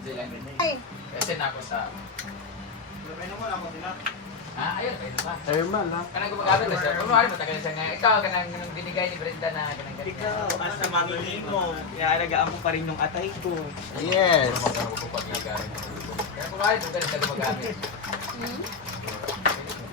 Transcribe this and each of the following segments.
Ay, Kasi na ako sa... Labay naman ako din Ayun, ayun naman. Thermal ha. Kanang gumagamit na siya. Kung ano, matagal siya nga. Ikaw, kanang binigay ni Brenda na kanang ganyan. Ikaw, asa mamili mo. Kaya alagaan mo pa rin yung atay ko. Yes. Kaya kung ano, ganun siya gumagamit.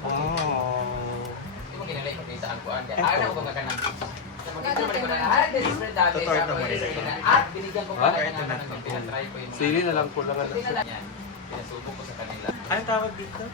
Oh. Hindi mo ginalay kung sa alpuan. Ano ko kung kanang... This is Brenda. At binigyan ko pa rin na kanang pinatry ko yung mga... Sili na lang po lang. Pinasubo ko sa kanila. Anong tawag dito?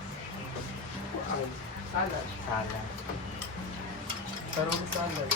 Salad. Salad. Tarong salad.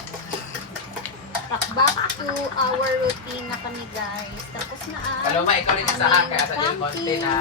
back to our routine na kami guys. Tapos na ang... Paloma, ikaw rin sa akin. Sa Del Monte na...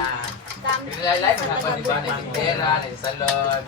Pinalay mo na ako, di ba? Na tindera, na salon.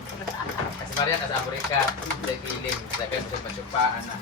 Kasi Maria, nasa Amerika. Sa kiling. Sabi mo siya masyupaan na.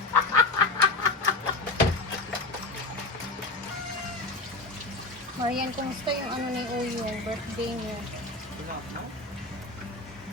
Marian, kumusta yung ano ni Uyo, birthday niyo?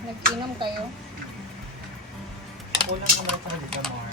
Nag-inom kayo? Kulang naman sa dito, Mara.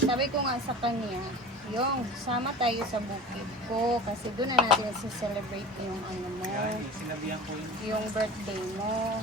Sabi ko nga sa kanya, yung sama tayo sa bukid ko kasi doon na natin celebrate yung ano mo, Yan, sinabihan ko yun. yung birthday mo.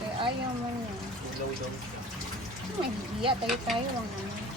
Eh, ayaw mo niya. Ulaw daw siya. Nahihiya, tayo lang naman.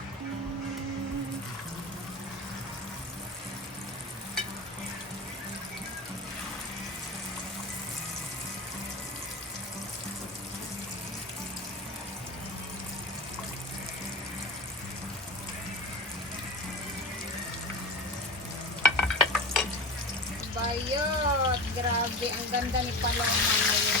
Bayot! Grabe, ang ganda ni Paloma ngayon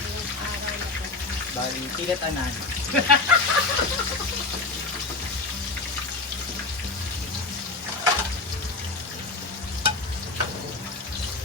yung araw na to. Bali, pilat anan.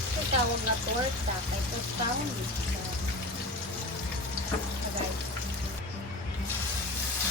Ito tawag na torta, kay tostahan dito.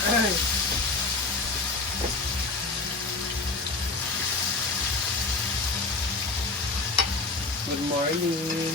Okay. Good morning.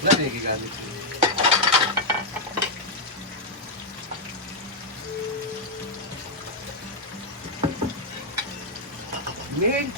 Wala na yung gigamit. Mig!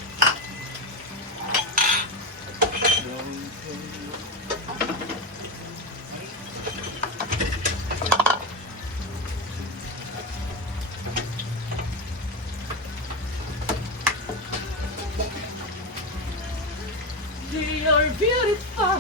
We are beautiful!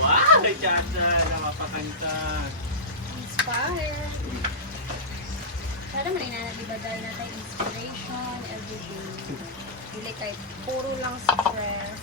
Wow! Chacha, nakapakanta. Inspire. Sana man inanabibagay na tayo inspiration, everything. Dili kay puro lang stress.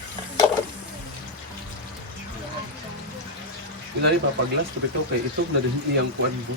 Wala rin papaglas, tapi ito kay ito na din iyang kuwan ko.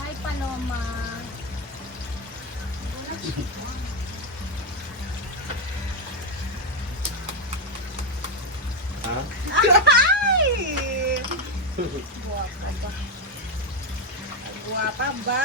Hi, Paloma. Ha? Ay! Guwapa ba? Guwapa ba?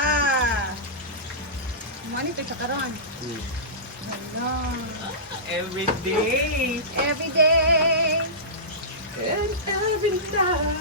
Mani ito sa karon. Hello. Every day! Every day. And every time!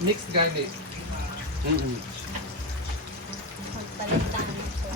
Mixed garlic. Magpalit lang ito.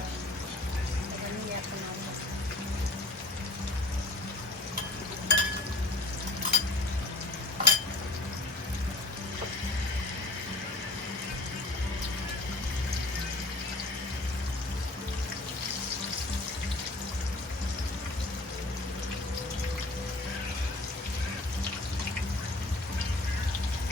Pero niya ito na.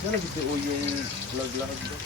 Wala dito o yung lag-lag do.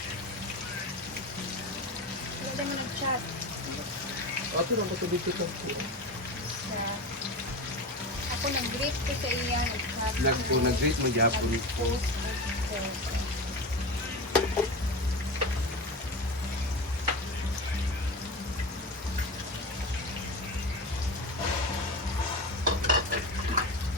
Wala naman nag-chat Ato lang ko dito ka. sa... At ako nag-greet ko sa iya. Nag-greet mo gyapon. Post.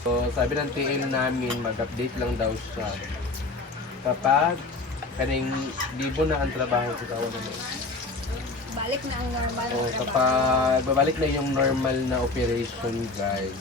So, sabi ng TL namin, mag-update lang daw siya. Kapag kaning libo na ang trabaho ko tawag naman. Balik na ang normal. O na trabaho. kapag babalik na yung normal na operation, guys.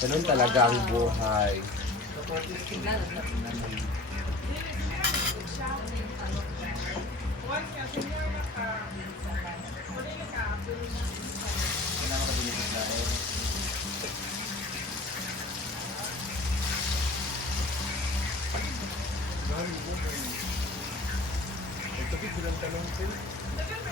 Ganun talaga ang buhay.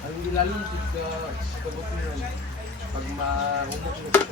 Ang gilalong sa kabuturan, pag mahumok na siya.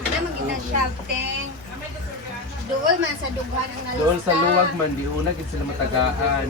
Wala maging shouting. Doon man sa dughan ang nalista. Doon sa luwag man, di una gid sila matagaan.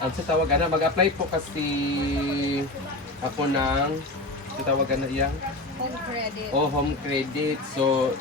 Ang sa tawagan na, mag-apply po kasi ako ng sa tawagan na iyang Home credit. home credit. So,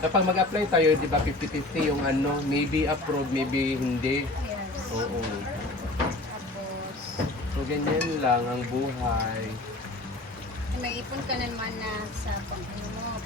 kapag mag-apply tayo, di ba 50-50 yung ano, maybe approve, maybe hindi. Yes. Oo. Tapos, So, ganyan lang ang buhay. may ipon ka naman na sa pang ano mo,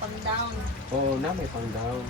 pang down. Oo na, may pang down.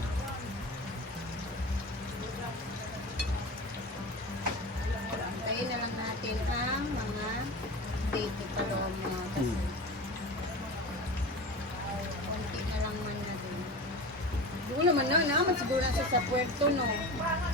Antayin na lang natin ang mga date ni Palomo. Kasi, konti na lang man na din. Doon naman na, naman siguro na sa Puerto, no?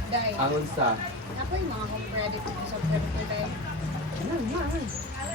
Dahil, Angon sa? ako yung mga home credit ko sa Puerto, dahil.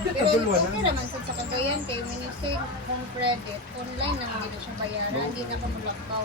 Pero Kabulwa okay na. naman sa Cagayan, kay when you say home credit, online na hindi na siya bayaran, hindi na ka mulakaw.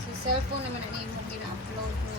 Sa cellphone naman ang mo gina-upload na,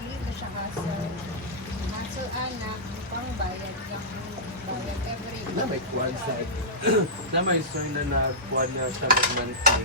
hindi na siya hassle. Hassle ana, pang bayad lang, bayad every Na may kuwan sa na may sir na nagkuhan na siya mag-monthly.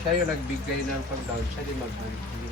Siya yung nagbigay ng pang-down, siya din mag-monthly.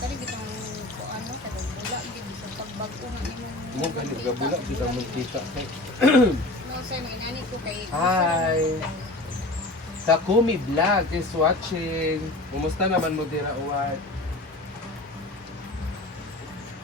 Kali bitang ko ano, taga-bula, hindi sa pagbago ng imong Mo ganit gabula kita mo kita. No, sir, may nani ko kay Hi. Takumi Vlog is watching. Kumusta naman mo dira uwat?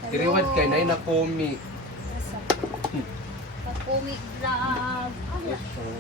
Tiriwad kay nay na Kumi. Takumi vlog. Yes, sir.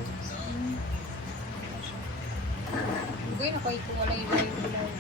Gawin ako ito wala yung vlog.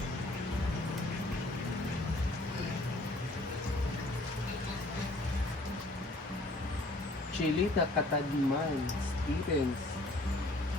Chilita Katadman, Stevens.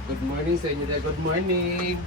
Good morning sa inyo there. Good morning.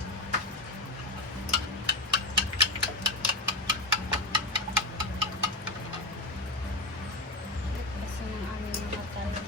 Kasi ng aming mga tayo.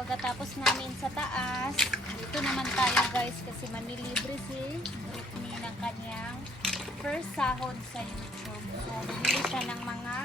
Pagkatapos namin sa taas, dito naman tayo guys kasi manilibre si Britney ng kanyang first sahod sa YouTube. So, bumili siya ng mga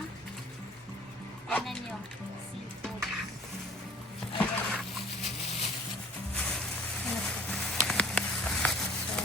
ano nyo, seafood. Ayan. So,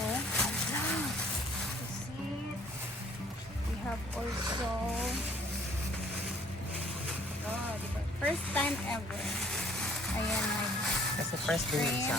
ayan. See, we have also diba? First time ever. Ayan, Kasi first day sa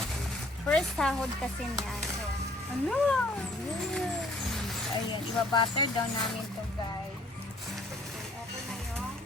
First sahod kasi niya. So, ano? Ayan, iba-butter daw namin to guys. Ito na yung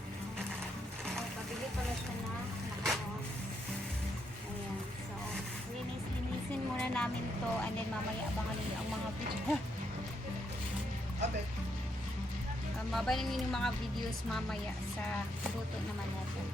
pabili pala siya na nakaon. Ayan, so linisin muna namin to and then mamaya abangan niyo ang mga video. Mabayan niyo yung mga videos mamaya sa luto naman natin.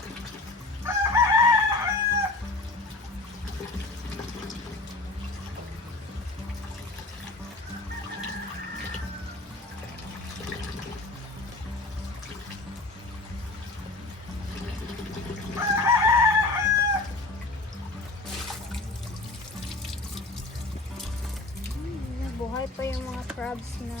Buhay pa yung mga crabs na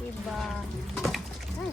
iba. Ay.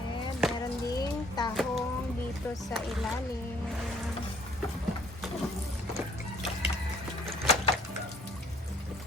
And meron ding tahong dito sa ilalim.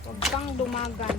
Huwag kang dumagan.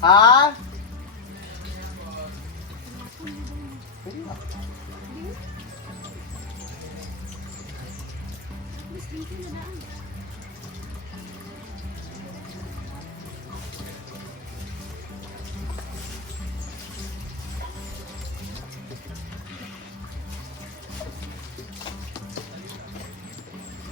Ah?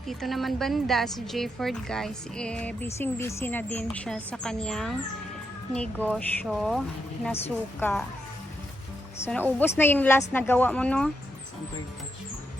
Dito naman banda si Jayford guys, busy na din siya sa kanyang negosyo na suka. So naubos na yung last na gawa mo, no?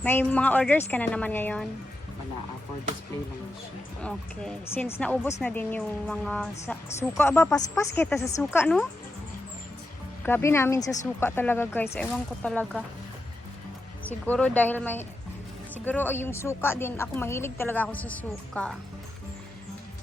May mga orders ka na naman ngayon? Wala, for display lang siya. Okay. Since naubos na din yung mga suka ba, paspas kita sa suka, no? Gabi namin sa suka talaga guys, ewan ko talaga. Siguro dahil siguro yung suka din, ako mahilig talaga ako sa suka.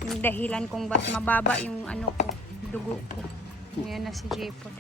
Yung dahilan kung ba't mababa yung ano ko, dugo ko. Ayan na si Jayford.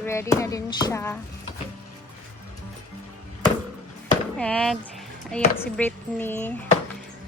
Ready na din siya. And ayan si Brittany.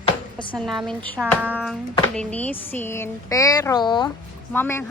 Tapos na namin siyang linisin. Pero mamayang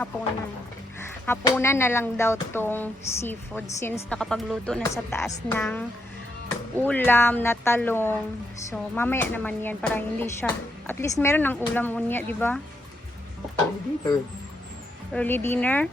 hapunan na lang daw tong seafood since nakapagluto na sa taas ng ulam na talong. So mamaya naman yan para hindi siya, at least meron ng ulam unya, di ba? Early dinner.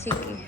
Sige.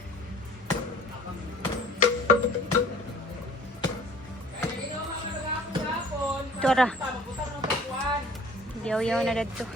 Tara. Yaw-yaw na dito.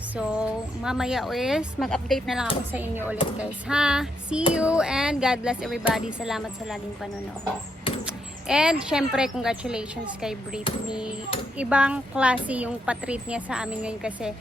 So, mamaya is mag-update na lang ako sa inyo ulit guys, ha? See you and God bless everybody. Salamat sa laging panonood. And syempre, congratulations kay Brittany. Ibang klase yung patreat niya sa amin ngayon kasi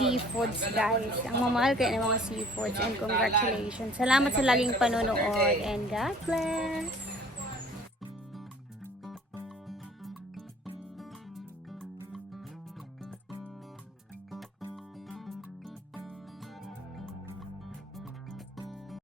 seafoods guys. Ang mamahal kayo ng mga seafoods and congratulations. Salamat sa laging panonood and God bless.